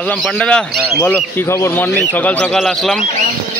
আসলাম পান্ডাদা, বলো কি খবর? মর্নিং সকাল সকাল আসলাম।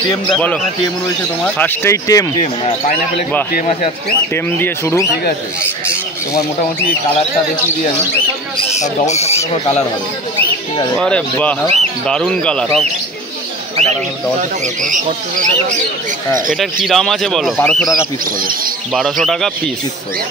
টেম বলো। টেম রয়েছে তোমার, ফার্স্টেই টেম। পাইনাপেল টেম আছে আজকে, টেম দিয়ে শুরু। ঠিক আছে, তোমার মোটামুটি কালারটা দেখিয়ে দিই আমি, সব ডবল ফ্যাক্টর কালার হবে, ঠিক আছে। আরে বাহ, দারুণ কালার। সব কালার হবে ডবল ফ্যাক্টর। হ্যাঁ, এটার কি দাম আছে বলো? 1200 টাকা পিস পড়বে। 1200 টাকা পিস পড়বে।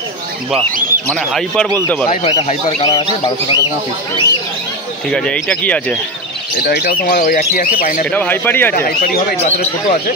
বাহ, মানে হাইপার বলতে পারো। হাইপার, এটা হাইপার কালার আছে, 1200 টাকা তোমার পিস পড়বে। ঠিক আছে, এইটা কি আছে? এটাও তোমার ওই একই আছে, পাইনাপেল। এটাও হাইপারই আছে? হাইপারই হবে, এই বাজারে ছোট আছে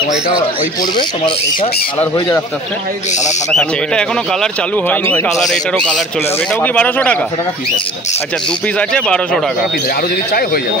তোমার। এটা ওই পড়বে তোমার, এটা কালার হয়ে যাবে আস্তে আস্তে, কালার ফাটা চালু। এটা এখনো কালার চালু হয়নি, কালার এটারও কালার চলে যাবে। এটাও কি 1200 টাকা? 1200 টাকা পিস আছে। আচ্ছা, 2 পিস আছে 1200 টাকা পিস, আরো যদি চাই হয়ে যাবে।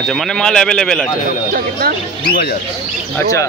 আচ্ছা, মানে মাল অ্যাভেলেবেল আছে। 2000। আচ্ছা,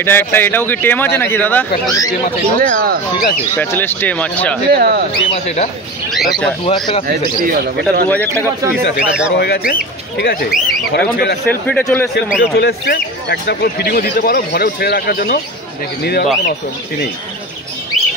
এটা একটা, এটাও কি টেম আছে নাকি দাদা? টেম আছে, ঠিক আছে, প্যাচলেস টেম। আচ্ছা, টেম আছে। এটা তোমার 2000 টাকা পিস আছে। এটা 2000 টাকা পিস আছে। এটা বড় হয়ে গেছে, ঠিক আছে। এখন তো সেলফ ফিটে চলে এসছে, চলে এসছে। একটা করে ফিডিংও দিতে পারো, ঘরেও ছেড়ে রাখার জন্য নিজের কোনো অসুবিধা নেই।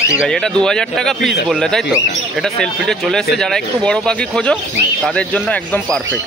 ঠিক আছে, এটা 2000 টাকা পিস বললে, তাই তো? এটা সেলফ ফিটে চলে এসছে। যারা একটু বড় পাখি খোঁজো তাদের জন্য একদম পারফেক্ট।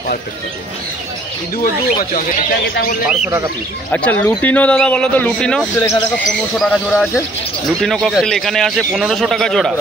1200 টাকা পিস। আচ্ছা, লুটিনো দাদা বলো তো, লুটিনো এখানে দেখো 1500 টাকা জোড়া আছে। লুটিনো ককটেল এখানে আছে 1500 টাকা জোড়া।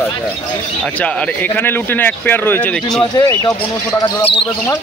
আচ্ছা, আর এখানে লুটিনো এক পেয়ার রয়েছে দেখছি। আছে, এটাও 1500 টাকা জোড়া পড়বে তোমার।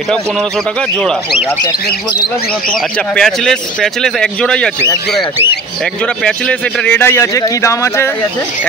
এটাও 1500 টাকা জোড়া। আর প্যাচলেসগুলো যেগুলো সেগুলো তোমার। আচ্ছা, প্যাচলেস এক জোড়াই আছে? এক জোড়াই আছে, এক জোড়া প্যাচলেস। এটা রেড আই আছে, কি দাম আছে?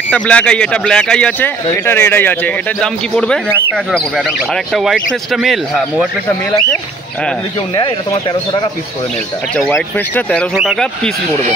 একটা ব্ল্যাক আই, এটা ব্ল্যাক আই আছে, এটা রেড আই আছে। এটার দাম কি পড়বে? 1000 টাকা জোড়া পড়বে। আর একটা হোয়াইট ফেসটা মেল? হ্যাঁ, হোয়াইট ফেসটা মেল আছে। হ্যাঁ, যদি কেউ নেয় এটা তোমার 1300 টাকা পিস পড়বে মেলটা। আচ্ছা, হোয়াইট ফেসটা 1300 টাকা পিস পড়বে।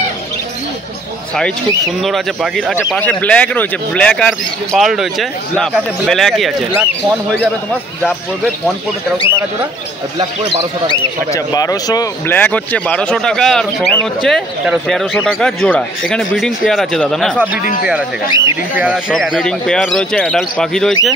সাইজ খুব সুন্দর আছে পাখির। আচ্ছা, পাশে ব্ল্যাক রয়েছে, ব্ল্যাক আর পার্ল রয়েছে। না, ব্ল্যাকই আছে। ব্ল্যাক ফন হয়ে যাবে তোমার, যা পড়বে ফন পড়বে 1300 টাকা জোড়া, আর ব্ল্যাক পড়বে 1200 টাকা জোড়া। আচ্ছা, 1200, ব্ল্যাক হচ্ছে 1200 টাকা, আর ফন হচ্ছে 1300 টাকা জোড়া। এখানে ব্রিডিং পেয়ার আছে দাদা না? সব ব্রিডিং পেয়ার আছে এখানে, ব্রিডিং পেয়ার আছে, সব ব্রিডিং পেয়ার রয়েছে, অ্যাডাল্ট পাখি রয়েছে,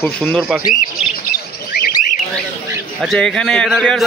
খুব সুন্দর পাখি। আচ্ছা, এখানে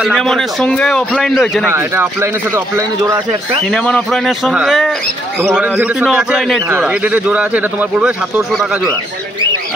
সিনেমনের সঙ্গে অফলাইন রয়েছে নাকি? এটা অফলাইনের সাথে অফলাইনে জোড়া আছে একটা। সিনেমন অফলাইনের সঙ্গে লুটিনো অফলাইনের জোড়া। রেডের জোড়া আছে, এটা তোমার পড়বে 1700 টাকা জোড়া।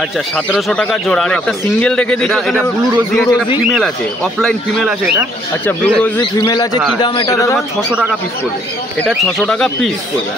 আচ্ছা, 1700 টাকা জোড়া। আর একটা সিঙ্গেল রেখে দিচ্ছে, এটা ব্লু রোজি ফিমেল আছে, অফলাইন ফিমেল আছে এটা। আচ্ছা, ব্লু রোজি ফিমেল আছে, কি দাম এটা দাদা? 600 টাকা পিস পড়বে। এটা 600 টাকা পিস পড়বে।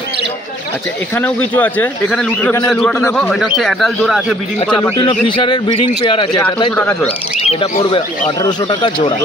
আচ্ছা, এখানেও কিছু আছে। এখানে লুটিনো জোড়াটা দেখো, এটা হচ্ছে অ্যাডাল্ট জোড়া আছে, ব্রিডিং করা। আচ্ছা, লুটিনো ফিশারের ব্রিডিং পেয়ার আছে, এটা 1800 টাকা জোড়া। এটা পড়বে 1800 টাকা জোড়া।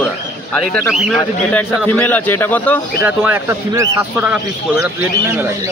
আর এটা একটা ফিমেল আছে, এটা একটা ফিমেল আছে, এটা কত? এটা তোমার একটা ফিমেল 700 টাকা পিস পড়বে। এটা রেডি ফিমেল আছে।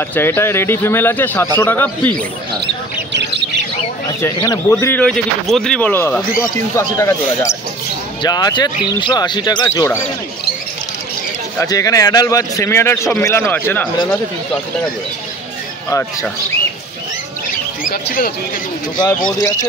আচ্ছা, এটা রেডি ফিমেল আছে, 700 টাকা পিস। আচ্ছা, এখানে বদ্রি রয়েছে কিছু, বদ্রি বলো দাদা। বদ্রি তোমার 380 টাকা জোড়া যা আছে। যা আছে 380 টাকা জোড়া। আচ্ছা, এখানে অ্যাডাল্ট বা সেমি অ্যাডাল্ট সব মেলানো আছে না? মেলানো আছে, 380 টাকা জোড়া। আচ্ছা, চুকার বৌদি আছে।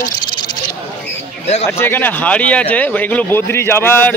আচ্ছা, এখানে হাড়ি আছে, এগুলো বদ্রি যাবার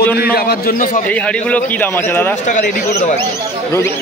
জন্য সব। এই হাড়িগুলো কি দাম আছে দাদা? 40 টাকা রেডি করে দেওয়া আছে,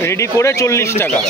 রেডি করে 40 টাকা।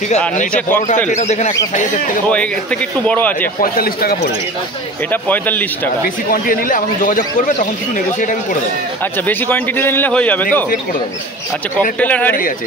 ঠিক আছে। আর নিচে ককটেল, এটা দেখেন একটা সাইজ থেকে, ও এর থেকে একটু বড় আছে, 45 টাকা পড়বে। এটা 45 টাকা। বেশি কোয়ান্টিটি নিলে আমাকে যোগাযোগ করবে, তখন কিছু নেগোসিয়েট আমি করে দেবো। আচ্ছা, বেশি কোয়ান্টিটিতে নিলে হয়ে যাবে তো? নেগোসিয়েট করে দেবো। আচ্ছা, ককটেলের হাড়ি আছে,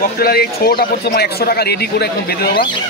ককটেলের এই ছোটটা পড়ছে মানে 100 টাকা রেডি করে একদম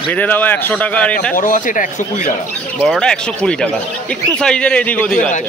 বেঁধে দেওয়া 100 টাকা। আর এটা বড় আছে, এটা 120 টাকা। বড়টা 120 টাকা, একটু সাইজের এদিক ওদিক আছে।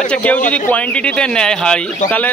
আচ্ছা, কেউ যদি কোয়ান্টিটিতে নেয় হাড়ি, তাহলে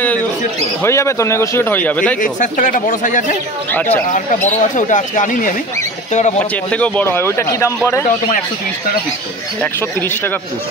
হয়ে যাবে তো, নেগোসিয়েট হয়ে যাবে, তাই তো? এই সাইজ থেকে একটা বড় সাইজ আছে। আচ্ছা, আর একটা বড় আছে, ওটা আজকে আনিনি আমি, এর থেকে বড়, আচ্ছা এর থেকেও বড় হয়। ওইটা কি দাম পড়ে? ওটাও তোমার 130 টাকা পিস করে। 130 টাকা পিস।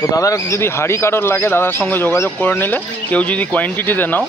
তো দাদার যদি হাঁড়ি কারোর লাগে দাদার সঙ্গে যোগাযোগ করে নিলে, কেউ যদি কোয়ান্টিটিতে নাও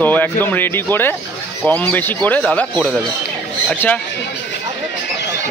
তো একদম রেডি করে কম বেশি করে দাদা করে দেবে। আচ্ছা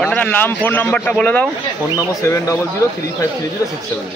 ওটার নাম ফোন নাম্বারটা বলে দাও। ফোন নম্বর 7003530670।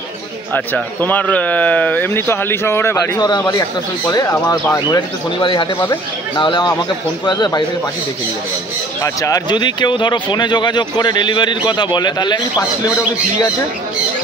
আচ্ছা তোমার এমনি তো হালি শহরে বাড়ি? আমার বাড়ি একটা সময় পরে আমার নৈহাটিতে শনিবারে হাটে পাবে, না হলে আমাকে ফোন করে দেবে, বাড়ি থেকে পাখি দেখে নিয়ে যেতে পারবে। আচ্ছা আর যদি কেউ ধরো ফোনে যোগাযোগ করে ডেলিভারির কথা বলে তাহলে? 5 কিলোমিটার অবধি ফ্রি আছে,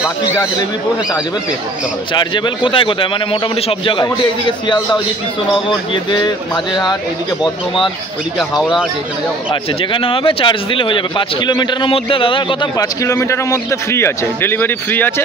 বাকি যা ডেলিভারি পড়বে চার্জেবল পে করতে হবে। চার্জেবল কোথায় কোথায় মানে মোটামুটি সব জায়গায়? মোটামুটি এইদিকে শিয়ালদা, ওইদিকে কৃষ্ণনগর, গেদে, মাঝেরহাট, এইদিকে বর্ধমান, ওইদিকে হাওড়া, যেখানে যাও। আচ্ছা যেখানে হবে চার্জ দিলে হয়ে যাবে। 5 কিলোমিটারের মধ্যে দাদার কথা 5 কিলোমিটারের মধ্যে ফ্রি আছে, ডেলিভারি ফ্রি আছে।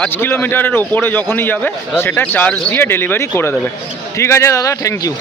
5 কিলোমিটারের ওপরে যখনই যাবে সেটা চার্জ দিয়ে ডেলিভারি করে দেবে। ঠিক আছে দাদা, থ্যাংক ইউ।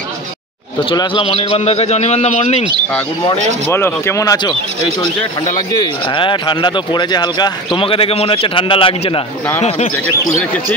তো চলে আসলাম অনির্বাণদার কাছে। অনির্বাণদা মর্নিং। হ্যাঁ গুড মর্নিং। বলো কেমন আছো? এই চলছে, ঠান্ডা লাগছে? হ্যাঁ ঠান্ডা তো পড়েছে হালকা, তোমাকে দেখে মনে হচ্ছে ঠান্ডা লাগছে না। না না আমি জ্যাকেট খুলে রেখেছি।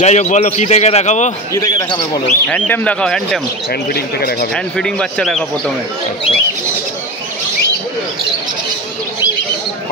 যাই হোক বলো কি থেকে দেখাবো? কি থেকে দেখাবে বলো? হ্যান্ডটেম দেখাও, হ্যান্ডটেম। হ্যান্ড ফিডিং থেকে দেখাবে। হ্যান্ড ফিডিং বাচ্চা দেখাও প্রথমে। আচ্ছা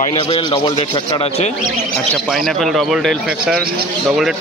পাইনাপেল ডবল রেড ফ্যাক্টর আছে। আচ্ছা পাইনাপেল ডবল রেড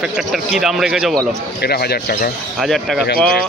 ফ্যাক্টরটার কি দাম রেখেছো বলো? এটা 1000 টাকা। 1000 টাকা।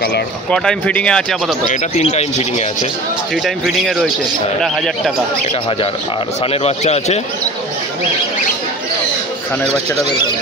কালার ক টাইম ফিডিংয়ে আছে আপাতত? এটা 3 টাইম ফিডিংয়ে আছে। 3 টাইম ফিডিংয়ে রয়েছে। এটা 1000 টাকা। এটা 1000। আর সানের বাচ্চা আছে। সানের বাচ্চাটা বের করো।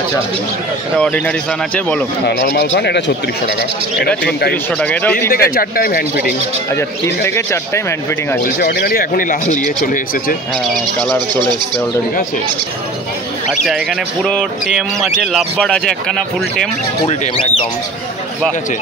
আচ্ছা এটা অর্ডিনারি সান আছে বলো? হ্যাঁ নর্মাল সান, এটা 3600 টাকা। এটা 3600 টাকা। এটাও 3 থেকে 4 টাইম হ্যান্ড ফিডিং। আচ্ছা 3 থেকে 4 টাইম হ্যান্ড ফিডিং আছে। বলছে অর্ডিনারি, এখনই লাল দিয়ে চলে এসেছে। হ্যাঁ কালার চলে এসেছে অলরেডি। ঠিক আছে। আচ্ছা এখানে পুরো টেম আছে, লাভবার্ড আছে একখানা ফুল টেম একদম। বাহ ঠিক আছে।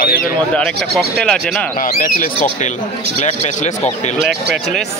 আর এর মধ্যে আরেকটা ককটেল আছে না? হ্যাঁ patchless cocktail, black patchless cocktail. Black patchless,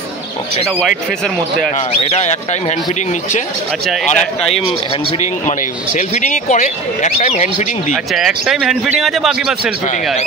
এটা হোয়াইট ফেসের মধ্যে আছে। হ্যাঁ এটা এক টাইম হ্যান্ড ফিডিং নিচ্ছে। আচ্ছা আর এটা এক টাইম হ্যান্ড ফিডিং মানে সেলফ ফিডিংই করে, এক টাইম হ্যান্ড ফিডিং দিই। আচ্ছা এক টাইম হ্যান্ড ফিডিং আছে, বাকি বাস সেলফ ফিডিং আছে।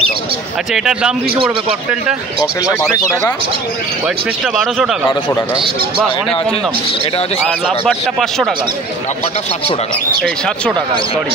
আচ্ছা এটার দাম কি পড়বে ককটেলটা? 1200 টাকা। হোয়াইট ফেসটা 1200 টাকা। 1200 টাকা। বাহ অনেক কম দাম। এটা আছে। আর লাভবারটা 500 টাকা। লাভবারটা 700 টাকা। এই 700 টাকা সরি।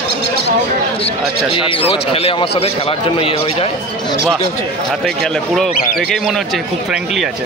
আচ্ছা রোজ খেলে আমার সাথে, খেলার জন্য ইয়ে হয়ে যায়। বাহ হাতে খেলে পুরো, দেখেই মনে হচ্ছে খুব ফ্র্যাঙ্কলি আছে।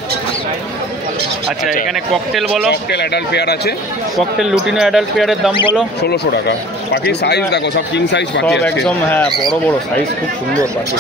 আচ্ছা এখানে ককটেল বলো? ককটেল অ্যাডাল্ট পেয়ার আছে। ককটেল লুটিনো অ্যাডাল্ট পেয়ারের দাম বলো? 1600 টাকা। পাখির সাইজ দেখো সব কিং সাইজ পাখি আছে একদম। হ্যাঁ বড় বড় সাইজ, খুব সুন্দর পাখি।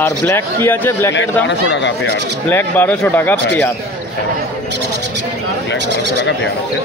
আর ব্ল্যাক কি আছে? ব্ল্যাকের দাম 1200 টাকা পেয়ার। ব্ল্যাক 1200 টাকা পেয়ার। ব্ল্যাক 1200 টাকা পেয়ার আছে।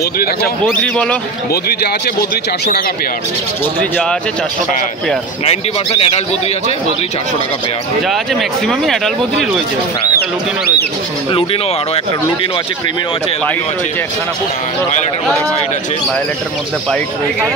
বদ্রি দেখো। বদ্রি বলো? বদ্রি যা আছে, বদ্রি 400 টাকা পেয়ার। বদ্রি যা আছে 400 টাকা পেয়ার। 90% অ্যাডাল্ট বদ্রি আছে, বদ্রি 400 টাকা পেয়ার। যা আছে ম্যাক্সিমামই অ্যাডাল্ট বদ্রি রয়েছে। একটা লুটিনো রয়েছে খুব সুন্দর। লুটিনো আরো একটা লুটিনো আছে, ক্রিমিনো আছে, পাইট এলবিনো আছে। রয়েছে একখানা খুব সুন্দর। ভায়োলেটের মধ্যে পাইট আছে। ভায়োলেটের মধ্যে পাইট রয়েছে।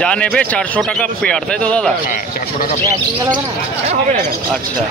যা নেবে 400 টাকা পেয়ার, তাই তো দাদা? হ্যাঁ 400 টাকা পেয়ার। আচ্ছা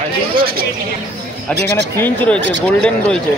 আচ্ছা এখানে ফিঞ্চ রয়েছে, গোল্ডেন রয়েছে।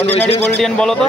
অর্ডিনারি গোল্ডিয়ান বলো তো?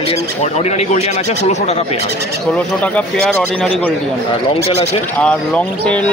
অর্ডিনারি গোল্ডিয়ান আছে 1600 টাকা পেয়ার। 1600 টাকা পেয়ার অর্ডিনারি গোল্ডিয়ান। আর লং টেল আছে। আর লং টেল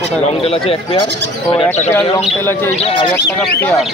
কোথায়? লং টেল আছে এক পেয়ার। ও এক পেয়ার লং টেল আছে, এই যে 1000 টাকা পেয়ার।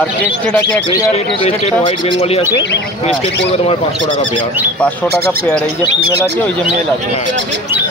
আর ক্রেস্টেড আছে এক পেয়ার। ক্রেস্টেড হোয়াইট বেঙ্গলি আছে। ক্রেস্টেড পড়বে তোমার 500 টাকা পেয়ার। 500 টাকা পেয়ার। এই যে ফিমেল আছে, ওই যে মেল আছে।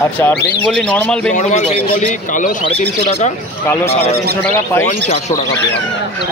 আচ্ছা আর বেঙ্গলি নর্মাল বেঙ্গলি কালো 350 টাকা। কালো 350 টাকা। পাইন 400 টাকা পেয়ার।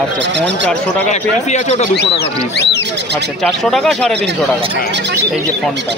আচ্ছা ফোন 400 টাকা পেয়ার। পিসি আছে ওটা 200 টাকা পিস। আচ্ছা 400 টাকা 350 টাকা। এই যে ফোনটা।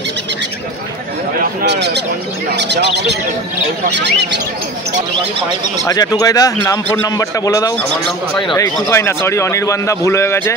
আচ্ছা টুকাইদা নাম ফোন নাম্বারটা বলে দাও। আমার নাম তো পাই না। এই টুকাই না, সরি অনির্বাণদা, ভুল হয়ে গেছে।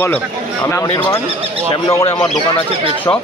বলো। আমি অনির্বাণ, শ্যামনগরে আমার দোকান আছে pet shop.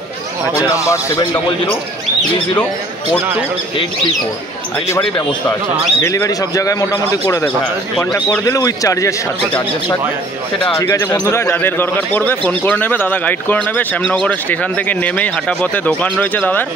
Phone number 7030304234। Delivery ব্যবস্থা আছে। ডেলিভারি সব জায়গায় মোটামুটি করে দেবে। কন্ট্যাক্ট করে দিলে উইথ চার্জের সাথে। চার্জেস থাকবে সেটা। ঠিক আছে বন্ধুরা, যাদের দরকার পড়বে ফোন করে নেবে, দাদা গাইড করে নেবে। শ্যামনগরের স্টেশন থেকে নেমেই হাঁটা পথে দোকান রয়েছে দাদার,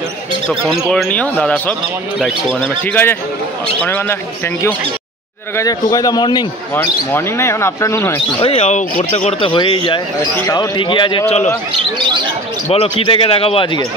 তো ফোন করে নিও, দাদা সব গাইড করে নেবে। ঠিক আছে অনির্বাণদা, থ্যাংক ইউ। টুকাইদা মর্নিং। মর্নিং নাই, এখন আফটারনুন হয়। ওই করতে করতে হয়েই যায়, তাও ঠিকই আছে। চলো বলো কি থেকে দেখাবো আজকে?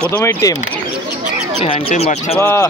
প্রথমেই টেম হ্যান্ড টেম বাচ্চা। বাহ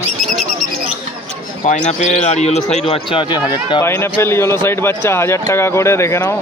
পাইনাপেল আর ইয়েলো সাইড বাচ্চা আছে 1000 টাকা। পাইনাপেল ইয়েলো সাইড বাচ্চা 1000 টাকা করে, দেখে নাও।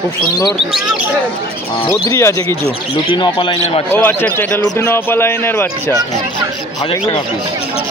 খুব সুন্দর। বদ্রি আছে কিছু, লুটিনো অপালাইনের বাচ্চা। ও আচ্ছা আচ্ছা, এটা লুটিনো অপালাইনের বাচ্চা, 1000 টাকা পিস।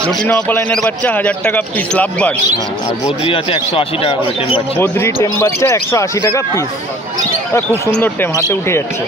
লুটিনো অপালাইনের বাচ্চা 1000 টাকা পিস, লাভ বার্ড। আর বদ্রি আছে 180 টাকা করে টেম বাচ্চা। বদ্রি টেম বাচ্চা 180 টাকা পিস। খুব সুন্দর টেম, হাতে উঠে যাচ্ছে।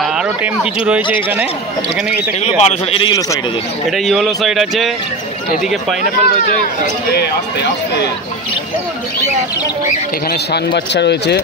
আর আরও টেম কিছু রয়েছে এখানে। এখানে এটা এগুলো 1200, এটা ইয়েলো সাইড আছে, এটা ইয়েলো সাইড আছে। এদিকে পাইনাপেল রয়েছে, এখানে সান বাচ্চা রয়েছে।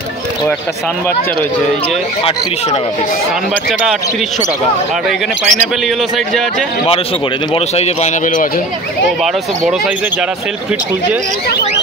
ও একটা সান বাচ্চা রয়েছে, এই যে 3800 টাকা পিস। সান বাচ্চাটা 3800 টাকা। আর এখানে পাইনাপেল ইয়েলো সাইড যা আছে 1200 করে। বড় সাইজের পাইনাপেলও আছে। ও 1200, বড় সাইজের যারা সেলফ ফিট খুঁজছে,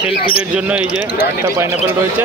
সেলফ ফিটের জন্য এই যে একটা পাইনাপেল রয়েছে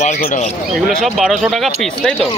1200 টাকা। এগুলো সব 1200 টাকা পিস, তাই তো?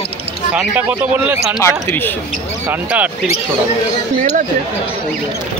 সানটা কত বললে? সানটা 3800। সানটা 3800 টাকা। মেল আছে।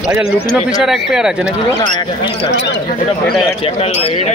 আচ্ছা, লুটিনো ফিশার এক পেয়ার আছে নাকি? না, এক পিস আছে। এটা আছে,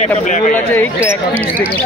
একটা ব্লু আছে, এই তো এক পিস দেখি।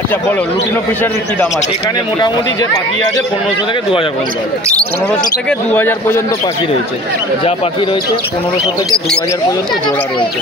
আচ্ছা বলো, লুটিনো ফিশারের কি দাম আছে? এখানে মোটামুটি যে পাখি আছে 1500 থেকে 2000 পর্যন্ত আছে। 1500 থেকে 2000 পর্যন্ত পাখি রয়েছে। যা পাখি রয়েছে 1500 থেকে 2000 পর্যন্ত জোড়া রয়েছে।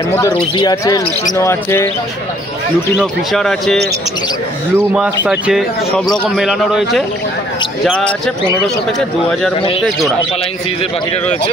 এর মধ্যে রোজি আছে, লুটিনো আছে, লুটিনো ফিশার আছে, ব্লু মাস্ক আছে, সব রকম মেলানো রয়েছে। যা আছে 1500 থেকে 2000 মধ্যে জোড়া। অপালাইন সিরিজের পাখিটা রয়েছে।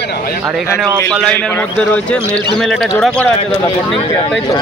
আর এখানে অপালাইনের মধ্যে রয়েছে মেল ফিমেল, এটা জোড়া করা আছে দাদা, বন্ডিং পেয়ার, তাই তো?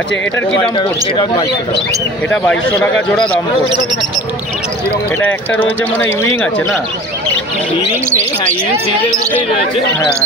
আচ্ছা, এটার কি দাম পড়ছে? এটা 2200 টাকা। এটা 2200 টাকা জোড়া দাম পড়ছে। এটা একটা রয়েছে মনে হয় ইউইং আছে না? ইরিং নেই, হ্যাঁ ইরিং সিরিজের মধ্যেই রয়েছে। হ্যাঁ,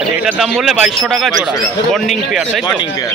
আচ্ছা, এটার দাম বললে 2200 টাকা জোড়া, বন্ডিং পেয়ার, তাই তো? Bonding pair.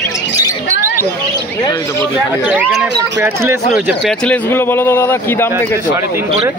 আচ্ছা, এখানে প্যাচলেস রয়েছে। প্যাচলেস গুলো বলো তো দাদা, কি দাম রেখেছো? 3.5 করে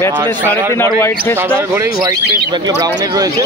প্যাচলেস 3.5। আর হোয়াইট ফেসটা? সাদার ঘরেই হোয়াইট ফেস, ব্যাকগুলো ব্রাউনের রয়েছে,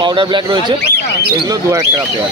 পাউডার ব্ল্যাক রয়েছে। এগুলো 2000 টাকা পেয়ার।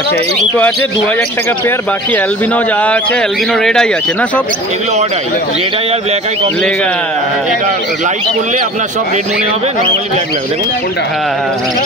আচ্ছা, এই দুটো আছে 2000 টাকা পেয়ার। বাকি অ্যালবিনো যা আছে, অ্যালবিনো রেড আই আছে না সব? এগুলো অড আই, রেড আই আর ব্ল্যাক আই কম্বিনেশন। এটা লাইট করলে আপনার সব রেড মনে হবে, নরমালি ব্ল্যাক লাগবে। দেখুন কোনটা? হ্যাঁ হ্যাঁ হ্যাঁ।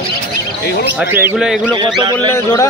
আচ্ছা, এগুলো কত বললে জোড়া?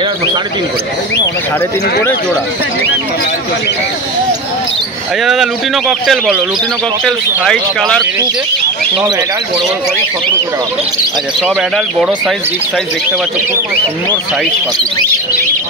এটা 3.5 করে। 3.5 করে জোড়া। আচ্ছা দাদা, লুটিনো ককটেল বলো। লুটিনো ককটেল সাইজ কালার খুব সব অ্যাডাল্ট, বড় বড় সাইজ 1700 টাকা। আচ্ছা, সব অ্যাডাল্ট, বড় সাইজ, বিগ সাইজ দেখতে পাচ্ছ, খুব সুন্দর সাইজ পাখি।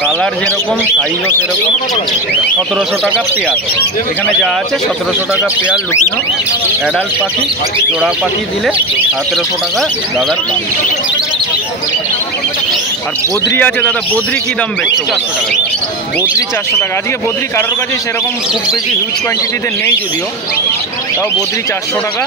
কালার যেরকম, সাইজও সেরকম। 1700 টাকা পেয়ার। এখানে যা আছে 1700 টাকা পেয়ার লুটিনো অ্যাডাল্ট পাখি। জোড়া পাখি দিলে 1700 টাকা দাদার দাম। আর বদ্রি আছে দাদা, বদ্রি কি দাম বেচছো? 400 টাকা। বদ্রি 400 টাকা। আজকে বদ্রি কারোর কাছে সেরকম খুব বেশি হিউজ কোয়ান্টিটিতে নেই যদিও, তাও বদ্রি 400 টাকা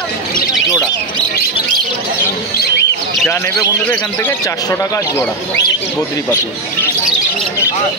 জোড়া। যা নেবে বন্ধুরা এখান থেকে 400 টাকা জোড়া বদ্রি পাখি।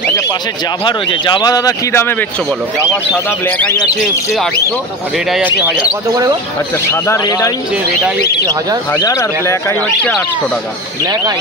আচ্ছা, পাশে জাভা রয়েছে। জাভা দাদা কি দামে বেচছো বলো? জাভা সাদা ব্ল্যাক আই আছে হচ্ছে 800, রেড আই আছে 1000। কত করে গো? আচ্ছা, সাদা রেড আই হচ্ছে, রেড আই হচ্ছে 1000, আর ব্ল্যাক আই হচ্ছে 800 টাকা। ব্ল্যাক আই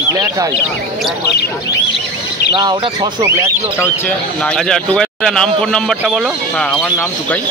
না, ওটা 600। ব্ল্যাকটা হচ্ছে 9। আচ্ছা, টুকাইটা নাম, ফোন নাম্বারটা বলো। হ্যাঁ, আমার নাম টুকাই।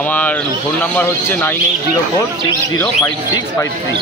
আমার ফোন নাম্বার হচ্ছে 9804605653।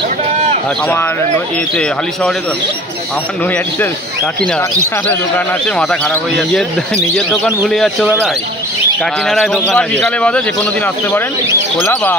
আমার এতে হালি শহরে তো আমার নৈহাটিতে কাকিনাড়ায় দোকান আছে, মাথা খারাপ হয়ে যাচ্ছে। নিজের দোকান ভুলে যাচ্ছ দাদা? কাকিনাড়ায় দোকান আছে। বিকালে বাদে যে কোনো দিন আসতে পারেন, খোলা, বা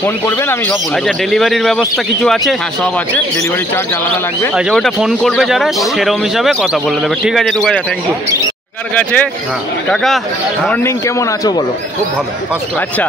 ফোন করবেন, আমি সব বলবো। আচ্ছা, ডেলিভারির ব্যবস্থা কিছু আছে? হ্যাঁ, সব আছে। ডেলিভারি চার্জ আলাদা লাগবে। আচ্ছা, ওটা ফোন করবে যারা, সেরকম হিসাবে কথা বলে দেবে। ঠিক আছে টুকাইদা, থ্যাংক ইউ। কাকার কাছে। কাকা, মর্নিং, কেমন আছো বলো? খুব ভালো। আচ্ছা,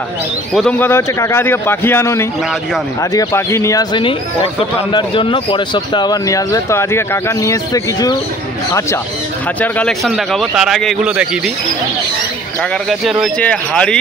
প্রথম কথা হচ্ছে কাকা আজকে পাখি আনোনি? না, আজকে আনি। আজকে পাখি নিয়ে আসেনি, একটু ঠান্ডার জন্য। পরের সপ্তাহে আবার নিয়ে আসবে। তো আজকে কাকা নিয়ে এসছে কিছু খাঁচার কালেকশন দেখাবো। তার আগে এগুলো দেখিয়ে দিই। কাকার কাছে রয়েছে হাড়ি।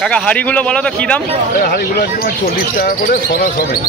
কাকা, হাড়িগুলো বলো তো কি দাম? হাঁড়িগুলো একদম 40 টাকা করে সরা সমেত।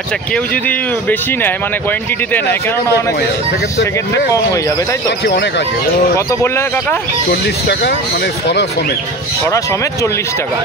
আচ্ছা, কেউ যদি বেশি নেয়, মানে কোয়ান্টিটিতে নেয়, কেননা অনেকে সেক্ষেত্রে কম হয়ে যাবে, তাই তো? অনেক আছে। কত বললে কাকা? 40 টাকা, মানে সরা সমেত। সরা সমেত 40 টাকা।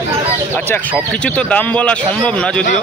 আচ্ছা, সব কিছু তো দাম বলা সম্ভব না যদিও,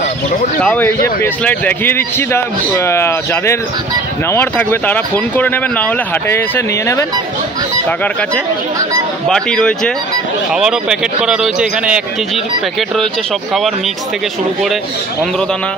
তাও এই যে পেস লাইট দেখিয়ে দিচ্ছি। যাদের নেওয়ার থাকবে তারা ফোন করে নেবেন, না হলে হাটে এসে নিয়ে নেবেন কাকার কাছে। বাটি রয়েছে, খাবারও প্যাকেট করা রয়েছে। এখানে 1 কেজির প্যাকেট রয়েছে, সব খাবার মিক্স থেকে শুরু করে অন্ধ্রদানা,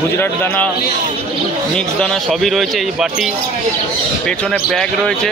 গুজরাট দানা, মিক্স দানা সবই রয়েছে। এই বাটি, পেছনে ব্যাগ রয়েছে,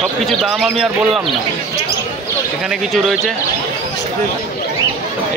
সব কিছু দাম আমি আর বললাম না। এখানে কিছু রয়েছে,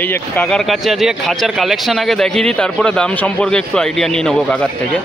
এই যে কাকার কাছে আজকে খাঁচার কালেকশন আগে দেখিয়ে দিই, তারপরে দাম সম্পর্কে একটু আইডিয়া নিয়ে নেবো কাকার থেকে।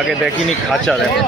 আগে দেখিনি খাঁচা, দেখো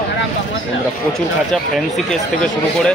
তোমরা প্রচুর খাঁচা, ফ্যান্সি কেজ থেকে শুরু করে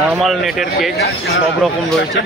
নর্মাল নেটের কেজ সব রকম রয়েছে।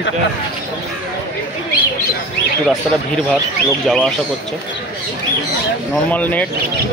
একটু রাস্তাটা ভিড়ভাড়, লোক যাওয়া আসা করছে। Normal net,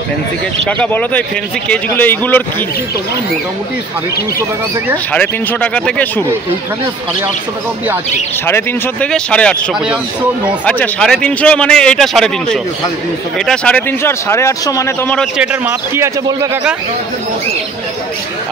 fancy cage. কাকা বলো তো এই ফ্যান্সি কেজগুলো এইগুলোর কি? তোমার মোটামুটি 350 টাকা থেকে 350 টাকা থেকে শুরু, এইখানে 850 টাকা অবধি আছে। 350 থেকে 850 পর্যন্ত। 850, আচ্ছা 350 মানে এটা 350, 350 এটা 350 আর 850 মানে তোমার হচ্ছে এটার মাপ কি আছে বলবে কাকা?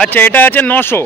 আচ্ছা এটা আছে 900,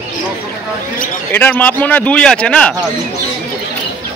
এটার মাপ মনে হয় 2 আছে না?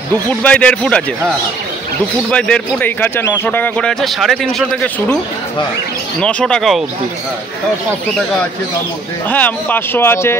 2 ফুট বাই 1.5 ফুট আছে। হ্যাঁ 2 ফুট বাই 1.5 ফুট, এই খাঁচা 900 টাকা করে আছে। 350 থেকে শুরু, হ্যাঁ 900 টাকা অবধি। তারপর 500 টাকা আছে তার মধ্যে। হ্যাঁ 500 আছে,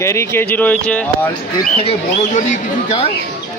ক্যারি কেজ রয়েছে। আর এর থেকে বড় যদি কিছু চায়,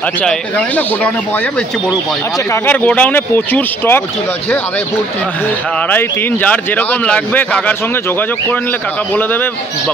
আচ্ছা জানি না, গোডাউনে পাওয়া যাবে, এর চেয়ে বড় পাওয়া যাবে। আচ্ছা কাকার গোডাউনে প্রচুর স্টক, প্রচুর আছে, 2.5 ফুট 3 ফুট 2.5 3 যার যেরকম লাগবে কাকার সঙ্গে যোগাযোগ করে নিলে কাকা বলে দেবে।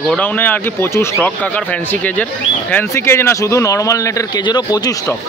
গোডাউনে আর কি প্রচুর স্টক কাকার ফ্যান্সি কেজের, ফ্যান্সি কেজ না শুধু নর্মাল নেটের কেজেরও প্রচুর স্টক।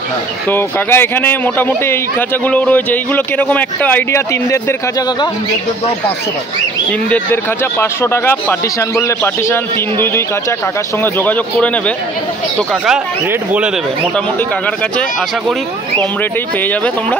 তো কাকা এখানে মোটামুটি এই খাঁচাগুলোও রয়েছে। এইগুলো কিরকম একটা আইডিয়া? 3.5 খাঁচা কাকা? 3.5 দাম 500 টাকা। 3.5 খাঁচা 500 টাকা। পার্টিশান বললে পার্টিশান, 3-2-2 খাঁচা কাকার সঙ্গে যোগাযোগ করে নেবে তো কাকা রেট বলে দেবে। মোটামুটি কাকার কাছে আশা করি কম রেটেই পেয়ে যাবে তোমরা।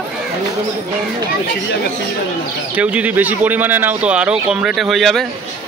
কেউ যদি বেশি পরিমাণে নাও তো আরও কম রেটে হয়ে যাবে।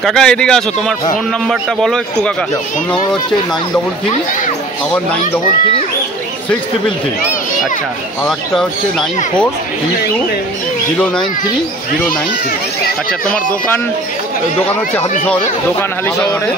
কাকা এদিকে আসো, তোমার ফোন নাম্বারটা বলো একটু কাকা। ফোন নাম্বার হচ্ছে 933, আবার 933 6333। আচ্ছা আর একটা হচ্ছে 9432093093। আচ্ছা তোমার দোকান? দোকান হচ্ছে হালি শহরে। দোকান হালি শহরে,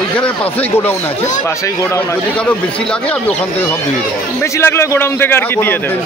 ওইখানে পাশেই গোডাউন আছে। পাশেই গোডাউন আছে। যদি কারো বেশি লাগে আমি ওখান থেকে সব দিয়ে দিতে পারবো। বেশি লাগলে গোডাউন থেকে আর কি দিয়ে দেবে,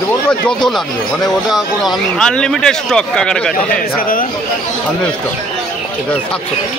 যত লাগবে, মানে ওটা কোনো আনলিমিটেড স্টক কাকার কাছে। আনলিমিটেড স্টক, এটা 700 টাকা।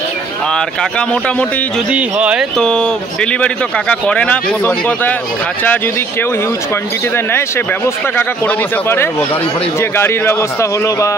আর কাকা মোটামুটি যদি হয় তো ডেলিভারি তো কাকা করে না। প্রথম কথা, খাঁচা যদি কেউ হিউজ কোয়ান্টিটিতে নেয় সে ব্যবস্থা কাকা করে দিতে পারে, যে গাড়ির ব্যবস্থা হলো বা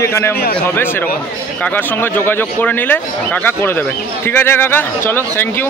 যেখানে হবে সেরকম কাকার সঙ্গে যোগাযোগ করে নিলে কাকা করে দেবে। ঠিক আছে কাকা, চলো, thank you.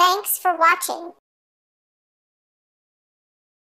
Thanks for watching.